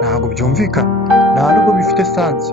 ntabwo byumvikana, nta nubwo bifite sansi.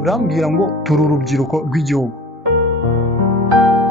Urambwira ngo turi urubyiruko rw'igihugu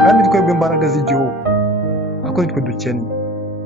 kandi twebwe imbaraga z'igihugu, ariko nitwe dukennye.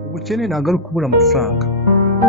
Ubukene ntabwo ari ukubura amafaranga,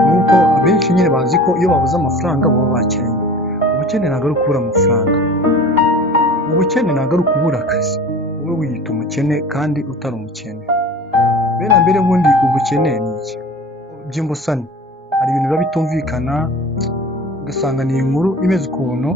nuko abenshi nyine bazi ko iyo babuze amafaranga baba bakennye. Ubukene ntabwo ari ukubura amafaranga, ubukene ntabwo ari ukubura akazi wowe wiyita umukene kandi utari umukene. Mbere na mbere ubundi ubukene ni iki? By'imbusane, hari ibintu biba bitumvikana, ugasanga ni inkuru imeze ukuntu,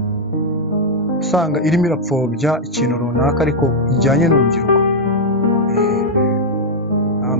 usanga irimo irapfobya ikintu runaka ariko ijyanye n'urubyiruko.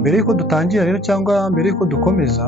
Mbere y'uko dutangira rero cyangwa mbere y'uko dukomeza,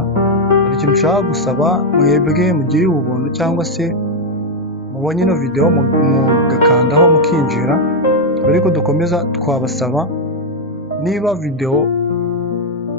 hari ikintu nshaka gusaba mwebwe mugiriye ubuntu cyangwa se mubonye ino video mugakandaho mukinjira. Mbere y'uko dukomeza twabasaba, niba video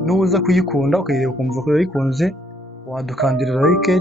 nuza kuyikunda ukayireba ukumva ko yayikunze, wadukandira like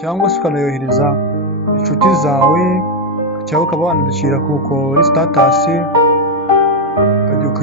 cyangwa se ukanayohereza inshuti zawe, cyangwa ukaba wanadushyira kuri status,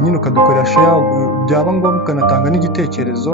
nyine ukadukorera share, byaba ngombwa ukanatanga n'igitekerezo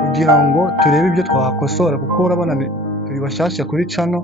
kugira ngo turebe ibyo twakosora, kuko urabona turi bashyashya kuri channel.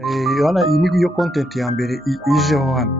Iyi ni yo content ya mbere ijeho hano,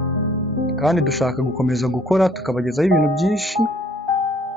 kandi dushaka gukomeza gukora tukabagezaho ibintu byinshi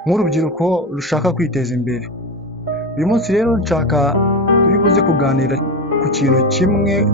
nk'urubyiruko rushaka kwiteza imbere. Uyu munsi rero nshaka turi buze kuganira ku kintu kimwe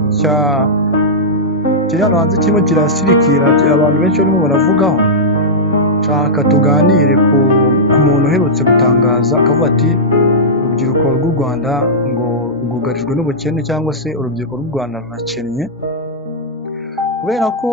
kiri hano hanze kirimo kirasirikira abantu benshi barimo baravugaho. Nshaka tuganire ku muntu uherutse gutangaza akavuga ati urubyiruko rw'u Rwanda ngo rwugarijwe n'ubukene, cyangwa se urubyiruko rw'u Rwanda rurakennye. Kubera ko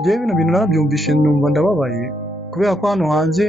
njyewe bino bintu narabyumvishe numva ndababaye, kubera ko hano hanze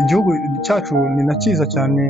igihugu cyacu ni na cyiza cyane,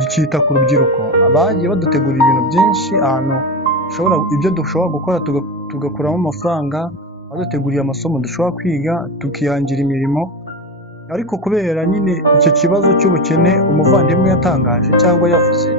gikita ku rubyiruko. Abagiye badutegura ibintu byinshi, ahantu ibyo dushobora gukora tugakuramo amafaranga, baduteguriye amasomo dushobora kwiga tukihangira imirimo. Ariko kubera nyine icyo kibazo cy'ubukene umuvandimwe yatangaje cyangwa yavuze,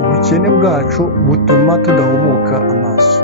ubukene bwacu butuma tudahumuka amaso.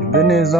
Yumve neza,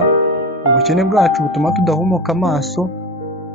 ubukene bwacu butuma tudahumuka amaso,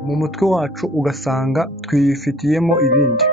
mu mutwe wacu ugasanga twifitiyemo ibindi.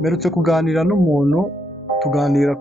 Mperutse kuganira n'umuntu, tuganira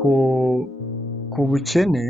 ku bukene,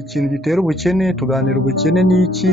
ikintu gitera ubukene, tuganira ubukene ni iki,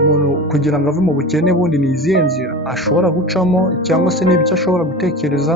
umuntu kugira ngo ave mu bukene bundi ni izihe nzira ashobora gucamo, cyangwa se n'ibyo ashobora gutekereza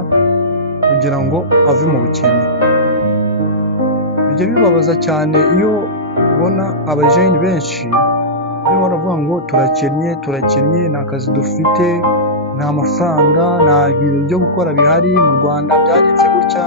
kugira ngo ave mu bukene. Bijya bibabaza cyane iyo ubona abajeni benshi barimo baravuga ngo turakennye, nta kazi dufite, nta mafaranga, nta bintu byo gukora bihari mu Rwanda, byagenze gutya.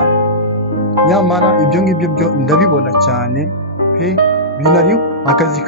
Nyamara ibyo ngibyo byo ndabibona cyane binariho. Akazi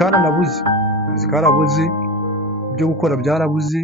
karabuze, ibyo gukora byarabuze,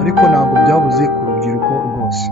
ariko ntabwo byabuze ku rubyiruko rwose.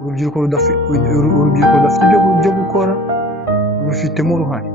Urubyiruko rudafite ibyo gukora rubifitemo uruhare.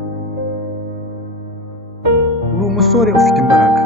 Uri umusore ufite imbaraga,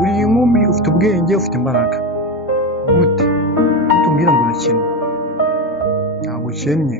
uri inkumi ufite ubwenge, ufite imbaraga, gute utubwira ngo urakennye? Ntabwo ukennye,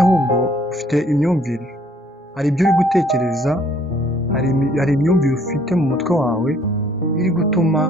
ahubwo ufite imyumvire. Hari ibyo uri gutekereza, hari imyumvire ufite mu mutwe wawe iri gutuma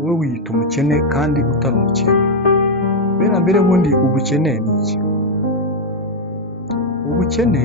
wowe wiyita umukene kandi utari umukene. Mbere na mbere ubundi ubukene ni iki? Ubukene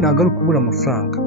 ntabwo ari ukubura amafaranga,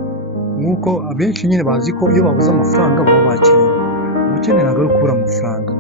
nk'uko abenshi nyine bazi ko iyo babuze amafaranga baba bakennye. Ubukene ntabwo ari ukubura amafaranga,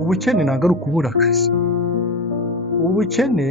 ubukene ntabwo ari ukubura akazi. Ubukene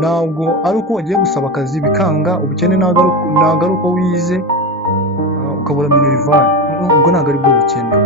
ntabwo ari uko wagiye gusaba akazi bikanga. Ubukene ntabwo ari uko wize ukabura minerivare, ubwo ntabwo ari bwo bukene.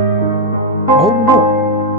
Ahubwo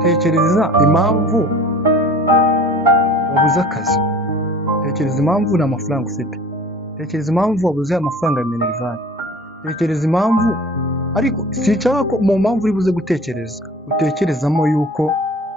tekereza impamvu wabuze akazi, tekereza impamvu nta mafaranga ufite, tekereza impamvu wabuze amafaranga ya minerivare, tekereza impamvu. Ariko sinshaka ko mu mpamvu uri buze utekerezamo yuko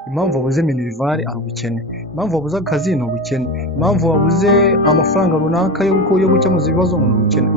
impamvu wabuze minerivare ari ubukene, impamvu wabuze akazi ni ubukene, impamvu wabuze amafaranga runaka yo gukemuza ibibazo ni ubukene.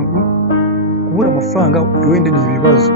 Kubura amafaranga wenda ni ibibazo,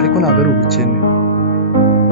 ariko ntabwo ari ubukene.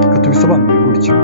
Reka tubisobanure gutyo.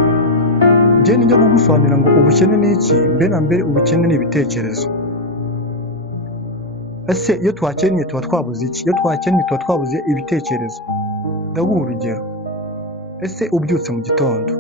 njye nijya kugusobanurira ngo ubukene ni iki, mbere na mbere ubukene ni ibitekerezo. Ese iyo twakennye tuba twabuze iki? Iyo twakennye tuba twabuze ibitekerezo. Ndaguha urugero. Ese ubyutse mu gitondo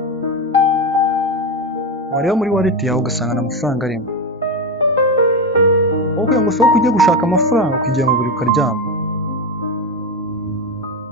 wareba muri wallet yawe ugasanga amafaranga arimo, aho kugira ngo usohoke ujye gushaka amafaranga ukigira mu buriri ukaryama.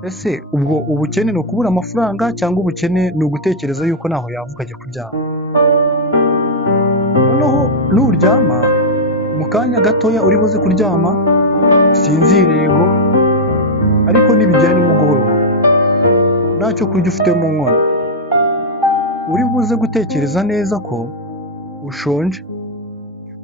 Ese ubwo ubukene ni ukubura amafaranga cyangwa ubukene ni ugutekereza yuko naho yava ukajya kuryama? Noneho nuryama mu kanya gatoya uri buze kuryama usinzire yego, ariko nibigera nimugoroba ntacyo kurya ufite mu nkono, uri buze gutekereza neza ko ushonje.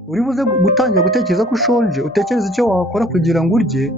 Uri buze gutangira gutekereza ko ushonje, utekereza icyo wakora kugira ngo urye,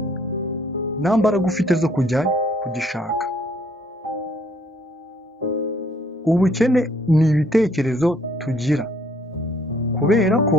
nta mbaraga ufite zo kujya kugishaka. Ubukene ni ibitekerezo tugira kubera ko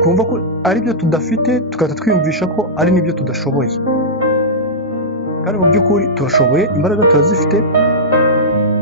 twumva ko ari byo tudafite, tukahita twiyumvisha ko ari n'ibyo tudashoboye, kandi mu by'ukuri turashoboye, imbaraga turazifite.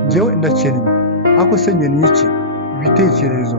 Njyewe ndakennye, ariko se nkennye iki? Ibitekerezo.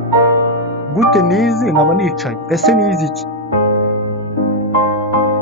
Gute nize nkaba nicaye? Ese nize iki?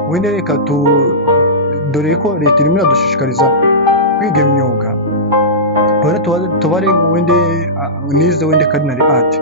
Wenda reka dore ko leta irimo iradushishikariza kwiga imyuga, tubare wende nize wende culinary art,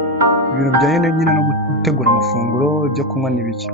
ibintu bijyanye nyine no gutegura amafunguro, ibyo kunywa n'ibiki.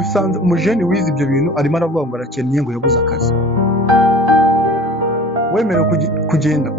Usanze umujeni wize ibyo bintu arimo aravuga ngo arakennye, ngo yabuze akazi. Wemerewe kugenda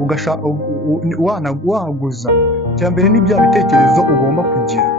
waguza. Icya mbere ni bya bitekerezo ugomba kugira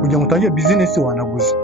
kugira ngo utangire business, wanaguza.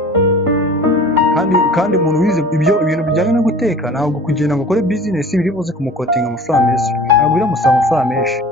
Kandi umuntu wize ibintu bijyanye no guteka ntabwo kugenda ngo ukore business biri buze kumukotinga amafaranga menshi, ntabwo biramusaba amafaranga menshi.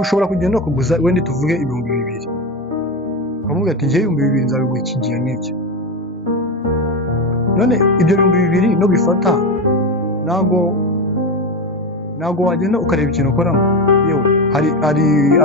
Ushobora kugenda kuguza wenda tuvuge 2,000, ukavuga ati njye 2,000 nzabiguha iki gihe n'iki. None ibyo 2,000 no bifata, ntabwo wagenda ukareba ikintu ukoramo. Yewe hari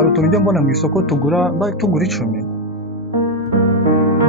utuntu ujya mbona mu isoko tugura 10.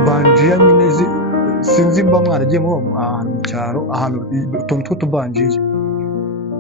Banjiya nyine sinzi mba mwaragiye ahantu mu cyaro, ahantu utuntu tw'utubanjiya,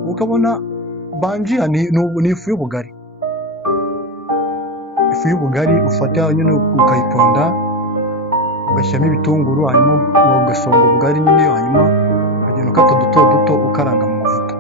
ukabona banjiya ni ifu y'ubugari. Ifu y'ubugari ufata nyine ukayiponda, ugashyiramo ibitunguru, hanyuma ugasonga ubugari nyine, hanyuma ukagenda ukata duto duto ukaranga mu mavuta.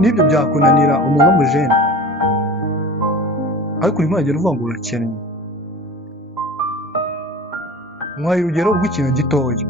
N'ibyo byakunanira umuntu w'umujene, ariko urimo uragenda uvuga ngo urakennye. Nkwaye urugero rw'ikintu gitoya,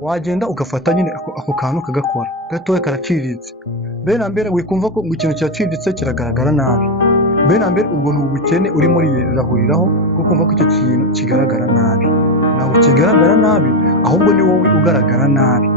wagenda ugafata nyine ako kantu kagakora gatoya, karaciriritse. Mbere na mbere wikumva ko ikintu kiraciriritse kiragaragara nabi. Mbere na mbere ubwo ni ubukene urimo urahuriraho, kuko kumva ko icyo kintu kigaragara nabi. Ntabwo kigaragara nabi, ahubwo ni wowe ugaragara nabi.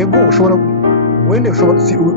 Ego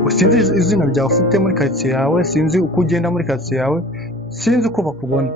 sinzi izina ryawe ufite muri quartier yawe, sinzi uko ugenda muri quartier yawe, sinzi uko bakubona,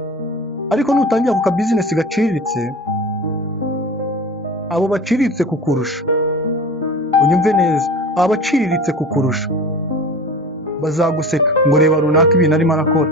ariko nutangira kuka business gaciriritse, abo baciriritse kukurusha, unyumve neza, abaciriritse kukurusha bazaguseka ngo reba runaka ibintu arimo arakora,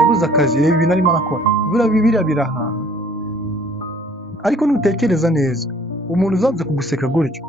yabuze akazi, reba ibintu arimo arakora, biraha. Ariko nutekereza neza, umuntu uzaze kuguseka gutyo,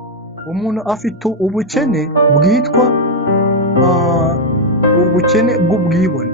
umuntu afite ubukene bwitwa ubukene bw'ubwibone.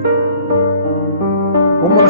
Umuntu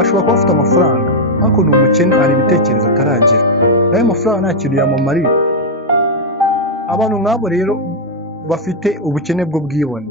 ashobora kuba afite amafaranga, ariko ni umukene, hari ibitekerezo ataragira, nayo mafaranga nta kintu yamumarira. Abantu nk'abo rero bafite ubukene bw'ubwibone,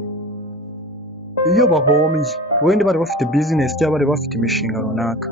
iyo bahombye, wenda bari bafite business cyangwa bari bafite imishinga runaka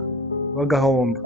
bagahomba,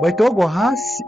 bahita bagwa hasi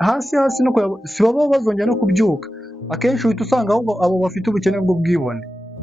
no si baba bazongera no kubyuka. Akenshi uhita usanga abo bafite ubukene bw'ubwibone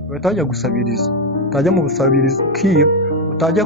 bahita bajya gusabiriza, utajya mu busabiriza ukiba, utajya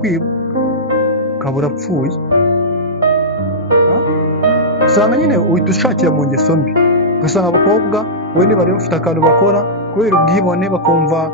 kwiba ukabura apfuye. Usanga nyine uhita ushakira mu ngeso mbi. Ugasanga abakobwa wenda bari bafite akantu bakora, kubera ubwibone bakumva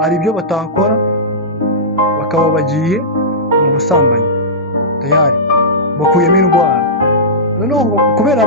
hari ibyo batakora, bakaba bagiye mu busambanyi, tayari bakuyemo indwara. Noneho kubera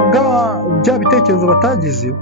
bya bitekerezo batagize,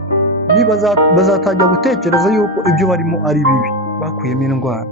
bazatangira gutekereza yuko ibyo barimo ari bibi, bakuyemo indwara.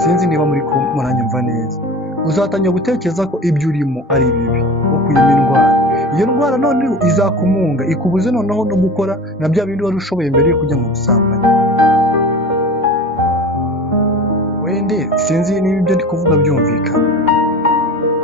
Sinzi niba muri muranyumva neza. Uzatangira gutekereza ko ibyo urimo ari bibi, wikuyemo indwara. Iyo ndwara noneho izakumunga ikubuze noneho no gukora na bya bindi wari ushoboye mbere yo kujya mu busambanyi. Wende sinzi niba ibyo ndi kuvuga byumvikana,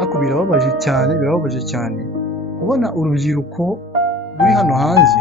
ariko birababaje cyane kubona urubyiruko ruri hano hanze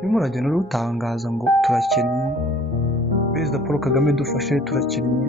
rurimo ruragenda rutangaza ngo turakennye, Perezida Paul Kagame dufashe, turakennye.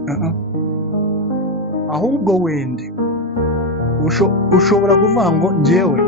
Ahubwo wende ushobora kuvuga ngo njyewe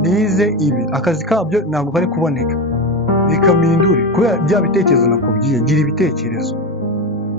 nize ibi, akazi kabyo ntabwo kari kuboneka, reka mpindure. Kubera bya bitekerezo nakubwiye, gira ibitekerezo,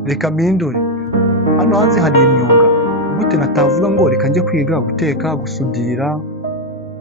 reka mpindure. Hano hanze hari imyuga, gute natavuga ngo reka njye kwiga guteka, gusudira,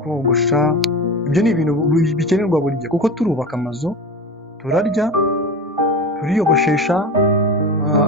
kogosha. Ibyo ni ibintu bikenerwa buri gihe, kuko turubaka amazu, turarya, turiyogoshesha,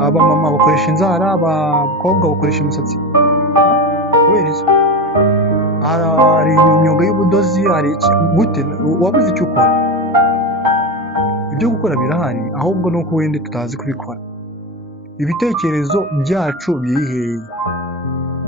abamama bakoresha inzara, abakobwa bakoresha imisatsi. Kubera iki? Hari imyuga y'ubudozi, hari iki? Gute wabuze icyo ukora? Ibyo gukora birahari, ahubwo nuko wende tutazi kubikora. Ibitekerezo byacu biri hehe?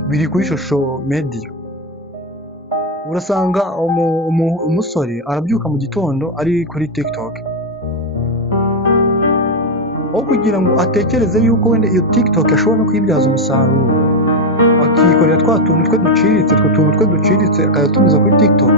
Biri kuri social media. Urasanga umusore arabyuka mu gitondo ari kuri TikTok, aho kugira ngo atekereze yuko wenda iyo TikTok ashobora no kuyibyaza umusaruro, akikorera twa tuntu twe duciriritse akayatumiza kuri TikTok.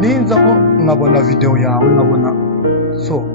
Ninzaho nkabona video yawe, nkabona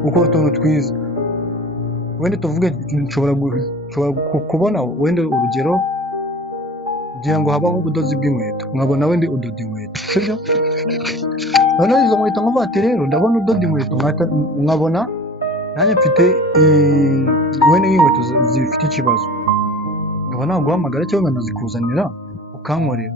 ukora utuntu twiza, wenda tuvuge nshobora kubona wenda urugero, ngira ngo habaho ubudozi bw'inkweto, nkabona wenda udoda inkweto, sibyo? Noneho izo nkweto nkavuga ati rero ndabona udoda inkweto, nkabona nanjye mfite wenda nk'inkweto zifite ikibazo, nkaba naguhamagara cyangwa nkanazikuzanira ukankorera.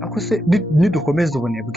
Ariko se nidukomeza ubunebwe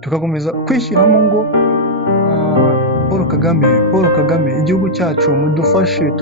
tugakomeza kwishyiramo ngo Paul Kagame igihugu cyacu mudufashe,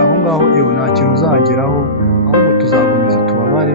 aho ngaho nta kintu uzageraho, ahubwo tuzakomeza tubabare,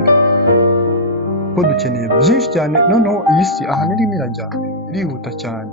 ko dukeneye byinshi cyane. Noneho iyi si ahantu irimo irajya irihuta cyane.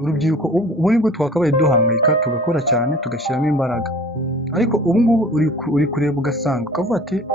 Urubyiruko ubu nibwo twakabaye duhangayika, tugakora cyane, tugashyiramo imbaraga. Ariko ubu ngubu uri kureba ugasanga ukavuga ati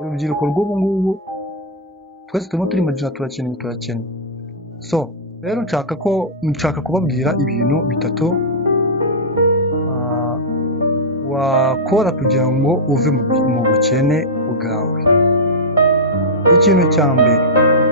urubyiruko rw'ubu ngubu twese turimo turimagina turakennye. Rero nshaka kubabwira ibintu bitatu wakora kugira ngo uve mu bukene bwawe. Ikintu cya mbere,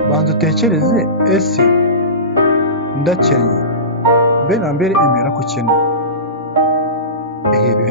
banza utekereze, ese ndakennye? Mbere na mbere emera ko ukennye.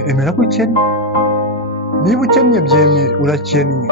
Emera ko ukennye. Niba ukennye byemere, urakennye.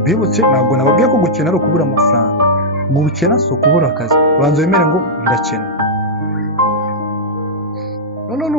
Mbibutse, ntabwo nababwiye ko gukena ari ukubura amafaranga, ngo gukena si ukubura akazi. Banza wemere ngo ndakennye. Noneho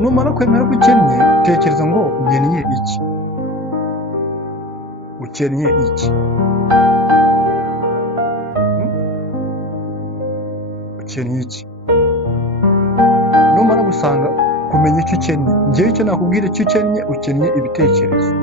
numara kwemera ko ukennye, tekereza ngo ukennye iki? Ukennye iki? Ukennye iki? Numara gusanga kumenya icyo ukennye, njyewe icyo nakubwira icyo ukennye ibitekerezo.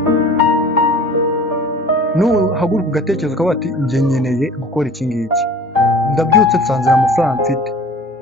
Nuhaguruka ugatekereza ukavuga ati njye nkeneye gukora iki ngiki, ndabyutse nsanze amafaranga mfite,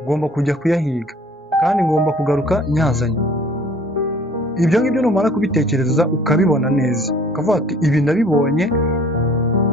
ngomba kujya kuyahiga kandi ngomba kugaruka nyazanye. Ibyo ngibyo numara kubitekereza ukabibona neza, ukavuga ati ibi ndabibonye,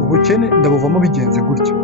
ubukene ndabuvamo bigenze gutya.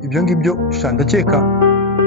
Ibyo ngibyo ndakeka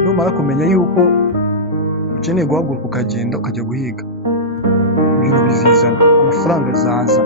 numara kumenya yuko ukeneye guhaguruka ukagenda ukajya guhiga, ibintu bizizana, amafaranga azaza.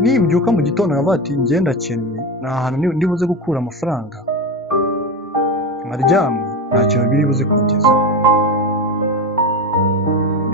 Nibyuka mu gitondo nkavuga ati njye ndakennye, nta hantu ndibuze gukura amafaranga, nkaryamye, nta kintu biri buze kugeza.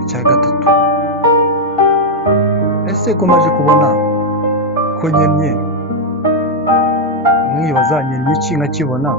Icya gatatu, ese ko maje kubona ko nkennye, mwibaza nkennye iki nkakibona,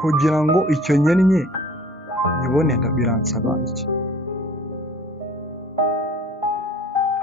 kugira ngo icyo nkennye nyibone biransaba iki?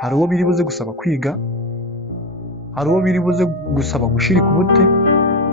Hari uwo biri buze gusaba kwiga, hari uwo biri buze gusaba gushirika ubute,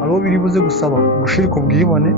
hari uwo biri buze gusaba gushirika ubwibone,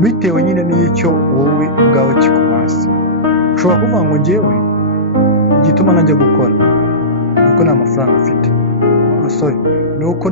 bitewe nyine n'icyo wowe ubwawe kikubase. Ushobora kuvuga ngo njyewe igituma najya gukora nuko nta mafaranga mfite, nuko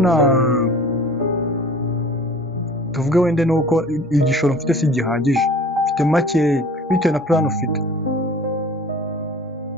tuvuge wende nuko igishoro mfite si gihagije, ufite makeya bitewe na plan ufite.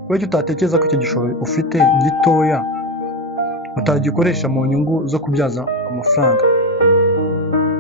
Kuki utatekereza ko icyo gishoro ufite gitoya utagikoresha mu nyungu zo kubyaza amafaranga?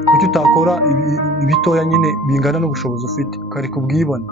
Kuki utakora ibitoya nyine bingana n'ubushobozi ufite ukareka ubwibone?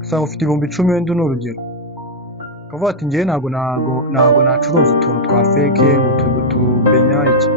Usanga ufite 10,000 wenda ni urugero, ukavuga ati njyewe ntabwo nacuruza utuntu twa feke ngo tubenya iki.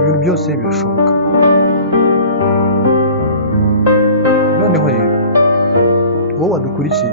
Ibintu byose birashoboka. Noneho rero wowe wadukurikiye,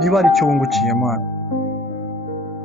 niba ari icyo wungukiye mwana,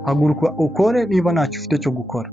haguruka ukore niba ntacyo ufite cyo gukora.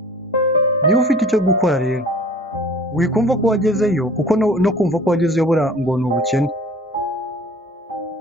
Niba ufite icyo gukora rero wikumva ko wagezeyo, kuko no kumva ko wagezeyo bura ngo ni ubukene.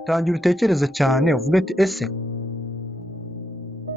Tangira utekereze cyane uvuge ati ese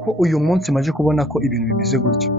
ko uyu munsi maje kubona ko ibintu bimeze gutya,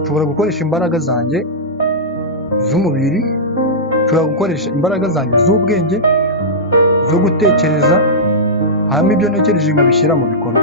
nshobora gukoresha imbaraga zanjye z'umubiri, nshobora gukoresha imbaraga zanjye z'ubwenge zo gutekereza, hanyuma ibyo ntekereje nkabishyira mu bikorwa,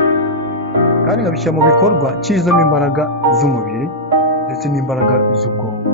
kandi nkabishyira mu bikorwa kizamo imbaraga z'umubiri ndetse n'imbaraga z'ubwonko.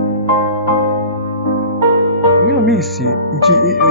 Muri minsi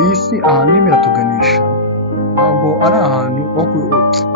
iyi si ahantu irimo iratuganisha ntabwo ari ahantu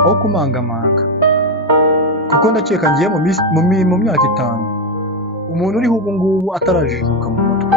ho kumangamanga, kuko ndakeka ngiye mu myaka 5 umuntu uriho ubu ngubu atarajijuka mu mutwe,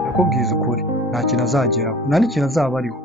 ndakubwiza ukuri nta kintu azageraho, nta n'ikintu azaba ariho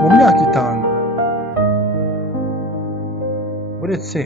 mu myaka 5 uretse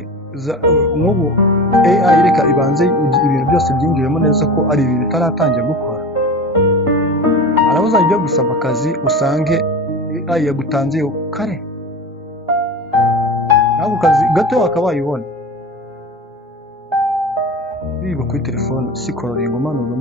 nk'ubu AI reka ibanze ibintu byose byinjiremo neza ko ari ibintu bitaratangira gukora. Araho uzajya gusaba akazi usange AI yagutanze kare, ntabwo kazi gato wakabayibona biba kuri telefone sikororinga umanura.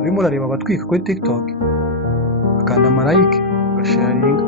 Urimo urareba abatwika kuri TikTok akanda like ugasharinga,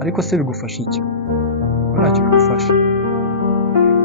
ariko se bigufasha iki? Ntacyo bigufasha.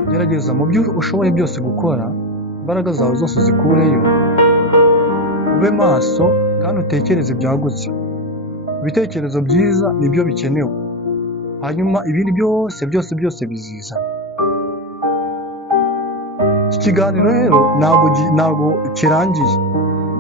Gerageza mu byo ushoboye byose gukora, imbaraga zawe zose zikureyo, ube maso kandi utekereze byagutse. Ibitekerezo byiza nibyo bikenewe, hanyuma ibindi byose biziza. Iki kiganiro rero ntabwo kirangiye,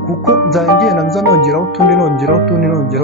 kuko nzagenda nza nongeraho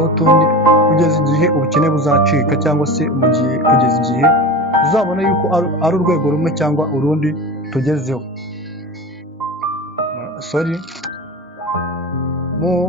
utundi kugeza igihe ubukene buzacika, cyangwa se kugeza igihe uzabona yuko ari urwego rumwe cyangwa urundi tugezeho.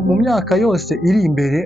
Mu myaka yose iri imbere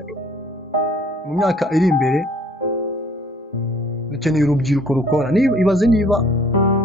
dukeneye urubyiruko rukora. Ibaze niba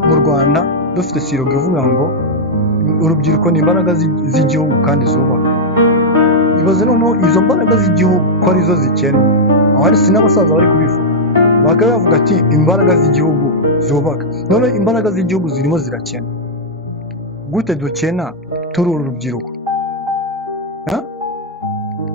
mu Rwanda dufite siroga ivuga ngo urubyiruko ni imbaraga z'igihugu kandi zubaka. Ibaze noneho izo mbaraga z'igihugu ko arizo zikene, abari si n'abasaza bari kubivuga, bakaba bavuga ati imbaraga z'igihugu zubaka. None imbaraga z'igihugu zirimo zirakena, gute dukena turi urubyiruko?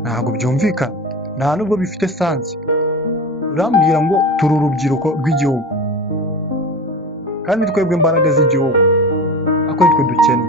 Ntabwo byumvikana, nta nubwo bifite sansi. Urambwira ngo turi urubyiruko rw'igihugu kandi twebwe imbaraga z'igihugu, ako nitwe dukene.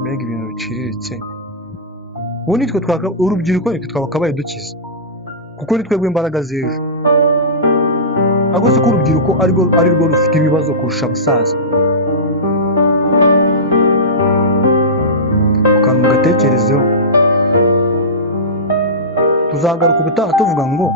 Mbega ibintu biciriritse. Ubu nitwe urubyiruko nitwe twakabaye dukiza, kuko ni twebwe imbaraga z'ejo. Ahubwo se ko urubyiruko ari rwo rufite ibibazo kurusha abasaza. Ukantu mugatekerezeho. Tuzagaruka ubutaha tuvuga ngo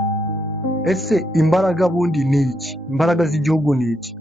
ese imbaraga bundi ni iki? Imbaraga z'igihugu ni iki?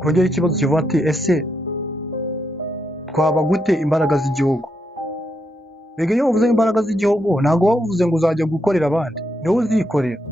Kongera ikibazo kivuga ati ese twaba gute imbaraga z'igihugu? Mbega iyo uvuze imbaraga z'igihugu ntabwo wavuze ngo uzajya gukorera abandi, ni wowe uzikorera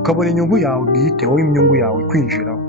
ukabona inyungu yawe bwite, wowe inyungu yawe kwinjiraho.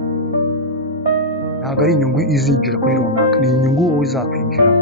Ntabwo ari inyungu izinjira kuri runaka, ni inyungu wowe izakwinjiraho.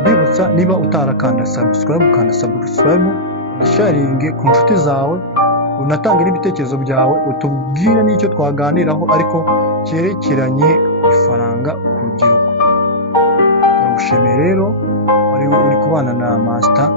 Mbibutsa niba utarakanda subscribe, ukanda subscribe na sharing ku nshuti zawe, unatange n'ibitekerezo byawe, utubwire n'icyo twaganiraho ariko cyerekeranye ifaranga ku rubyiruko. Turagushimiye rero uri kubana na Master,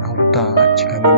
naho utaha ikiganiro